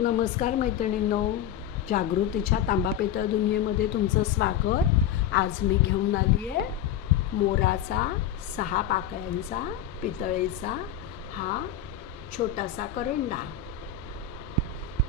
नमस्कार मैत्रिणींनो, जागृतीच्या तांबा पितळ दुनियेमध्ये तुमचं स्वागत। आज मी घेऊन आली आहे मोराचा 6 पाकळ्यांचा पितळेचा हा छोटासा करंडा।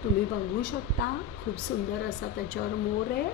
तुम्ही बघू शकता, खूप सुंदर असा त्याच्यावर मोर आहे।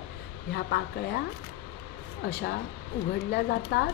ह्या पाकळ्या अशा उघडल्या जातात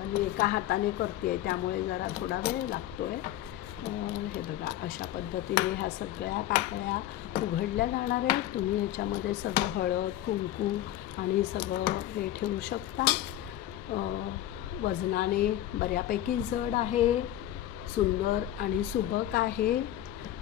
आणि एका हाताने करते त्यामुळे जरा थोडा वेळ लागतोय। हे बघा, अशा पद्धतीने ह्या सगळ्या पाकळ्या उघडल्या जाणार आहेत। तुम्ही ह्याच्यामध्ये सगळं हळद, कुंकू आणि सगळं हे ठेवू शकता। वजनाने बऱ्यापैकी जड आहे, सुंदर आणि सुबक आहे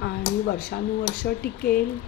आणि वर्षानुवर्ष टिकेल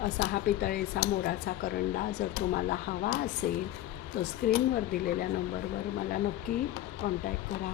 असा हा पितळेचा मोराचा करंडा। जर तुम्हाला हवा असेल तर स्क्रीनवर दिलेल्या नंबरवर मला नक्की कॉन्टॅक्ट करा।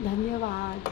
धन्यवाद।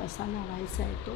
असा लावायचा आहे तो।